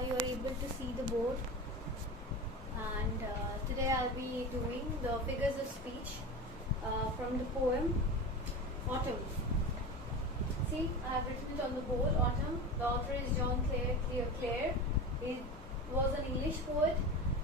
you're able to see the board, and today I'll be doing the figures of speech from the poem Autumn. See, I have written it on the board, Autumn. The author is John Clare. He was an English poet,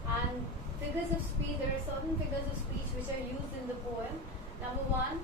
and figures of speech, there are certain figures of speech which are used in the poem. Number one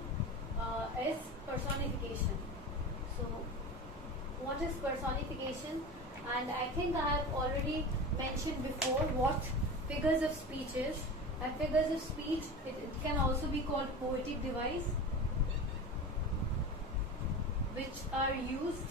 is personification. So, what is personification? And I think I have already mentioned before what figures of speech is. And figures of speech, it can also be called poetic device, which are used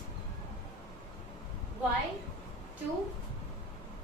why to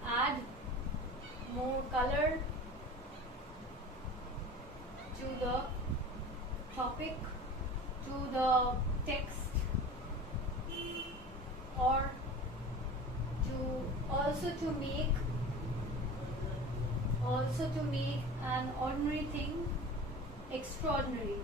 add more color to the topic, to the text, or to make an ordinary thing extraordinary.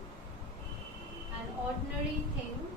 An ordinary thing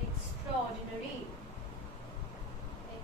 extraordinary.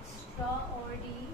Extraordinary.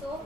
So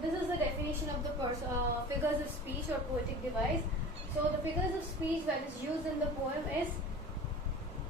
this is the definition of the figures of speech or poetic device. So the figures of speech that is used in the poem is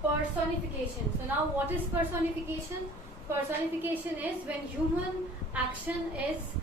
personification. So now what is personification? Personification is when human action is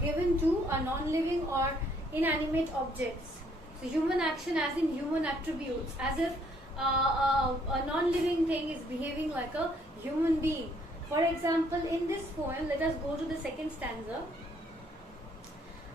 given to a non-living or inanimate objects. So human action as in human attributes, as if a non-living thing is behaving like a human being. For example, in this poem, let us go to the second stanza.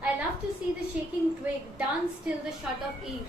I love to see the shaking twig dance till the shut of eve.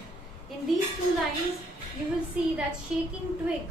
In these two lines, you will see that shaking twig.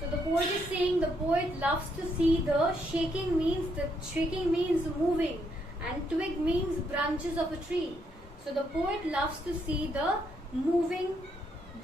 So the poet is saying the poet loves to see the shaking means moving, and twig means branches of a tree. So the poet loves to see the moving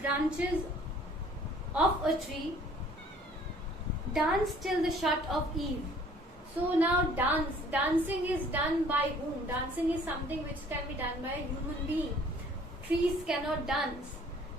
branches of a tree dance till the shut of eve. So now dancing is done by whom? Dancing is something which can be done by a human being. Trees cannot dance.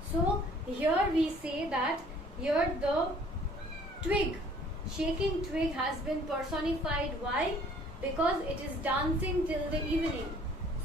So here we say that here the twig, shaking twig has been personified. Why? Because it is dancing till the evening.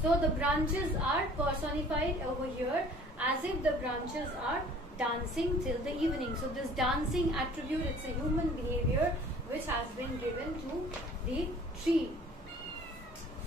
So the branches are personified over here as if the branches are dancing till the evening. So this dancing attribute, it's a human behavior which has been given to the tree.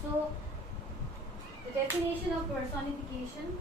So the definition of personification,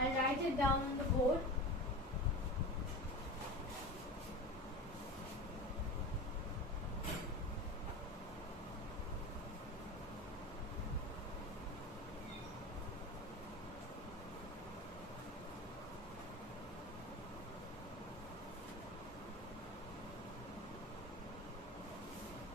I'll write it down on the board.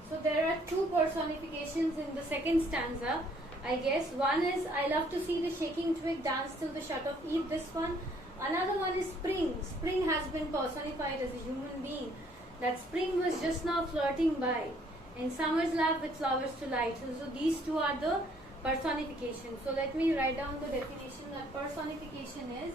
So there are two personifications in the second stanza, I guess. One is, I love to see the shaking twig dance till the shut of eve, this one. Another one is spring. Spring has been personified as a human being. That spring was just now flirting by. In summer's lap with flowers to light. So these two are the personifications. So let me write down the definition. That personification is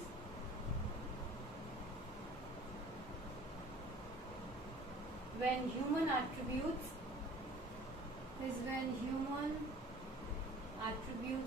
when human attributes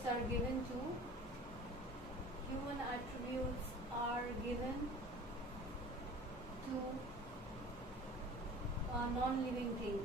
are given to a non-living thing.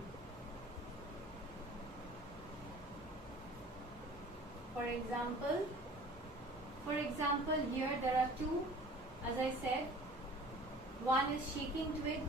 For example, here there are two, as I said. One is shaking twig.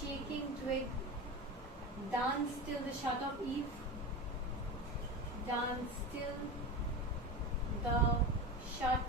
Shaking twig, dance till the shut of eve. Dance till the shut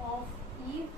of eve.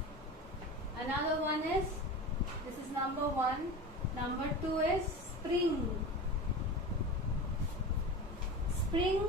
Another one is, this is number one. Number two is spring. Spring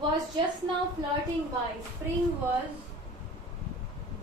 was just now flirting by. Spring was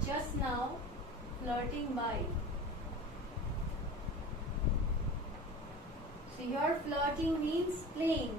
just now flirting by. So here flirting means playing,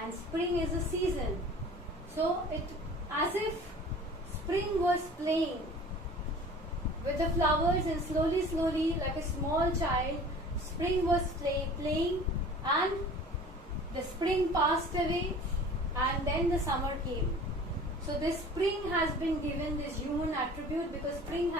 and spring is a season. So it as if spring was playing with the flowers, and slowly like a small child, spring was playing, and the spring passed away, and then the summer came. So this spring has been given this human attribute because spring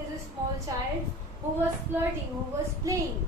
is a small child who was flirting, who was playing.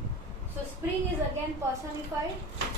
So spring is again personified.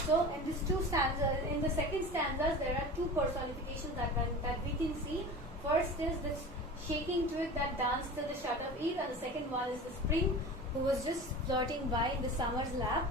So in these two stanzas, in the second stanzas, there are two personifications that we can see. First is this shaking twig that danced till the shut of Eve, and the second one is the spring who was just flirting by in the summer's lap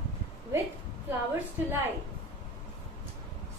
with flowers to lie.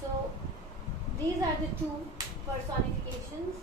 So these are the two personifications.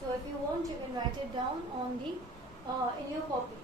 So if you want, you can write it down on the in your copy.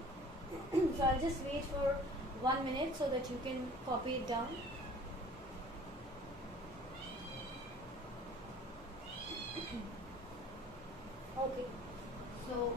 So I'll just wait for 1 minute so that you can copy it down. Okay, so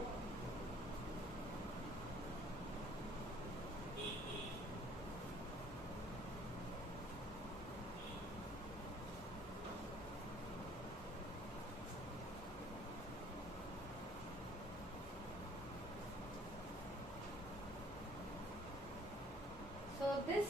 this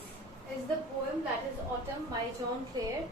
is the poem, that is Autumn by John Clare.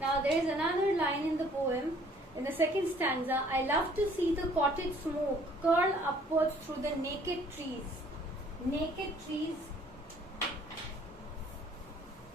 Now there is another line in the poem, in the second stanza: I love to see the cottage smoke curl upwards through the naked trees. Naked trees,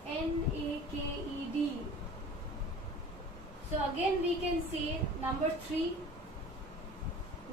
N-A-K-E-D. So again we can say number 3,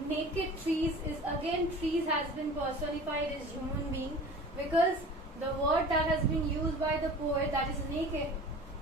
naked trees is again, trees has been personified as human being, because the word that has been used by the poet, that is naked.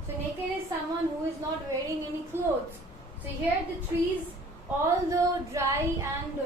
So naked is someone who is not wearing any clothes. So here the trees, all the dry and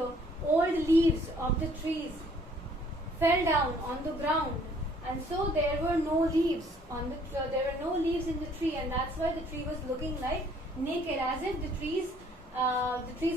old leaves of the trees fell down on the ground, and so there were no leaves on the there were no leaves in the tree, and that's why the tree was looking like naked, as if the trees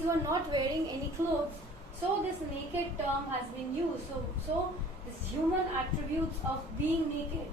were not wearing any clothes. So this naked term has been used. So this human attributes of being naked,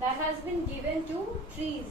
that has been given to trees.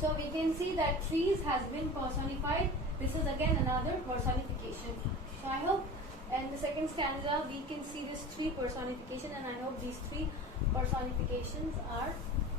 So we can see that trees has been personified. This is again another personification. So I hope in the second stanza we can see these 3 personification, and I hope these 3 personifications are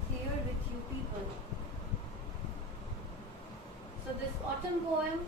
clear with you people. So this autumn poem,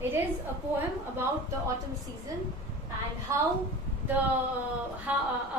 it is a poem about the autumn season and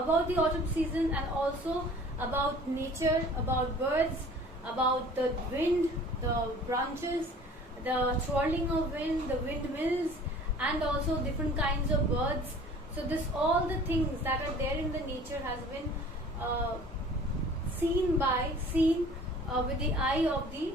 about the autumn season, and also about nature, about birds, about the wind, the branches, the swirling of wind, the windmills, and also different kinds of birds. So this, all the things that are there in the nature has been seen with the eye of the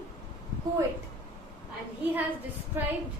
poet, and he has described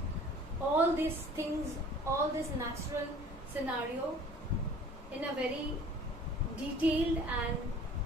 all these things, all this natural scenario in a very detailed and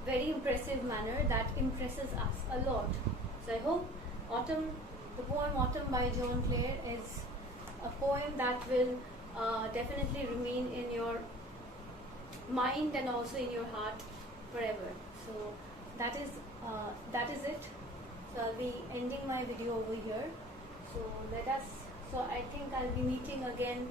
very impressive manner that impresses us a lot. So I hope the poem Autumn by John Clare is a poem that will definitely remain in your mind and also in your heart forever. So that is it. So I'll be ending my video over here. So I think I'll be meeting again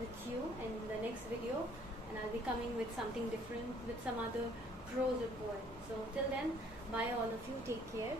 with you in the next video, and I'll be coming with something different, with some other prose or poem. So till then, bye all of you, take care.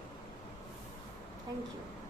Thank you.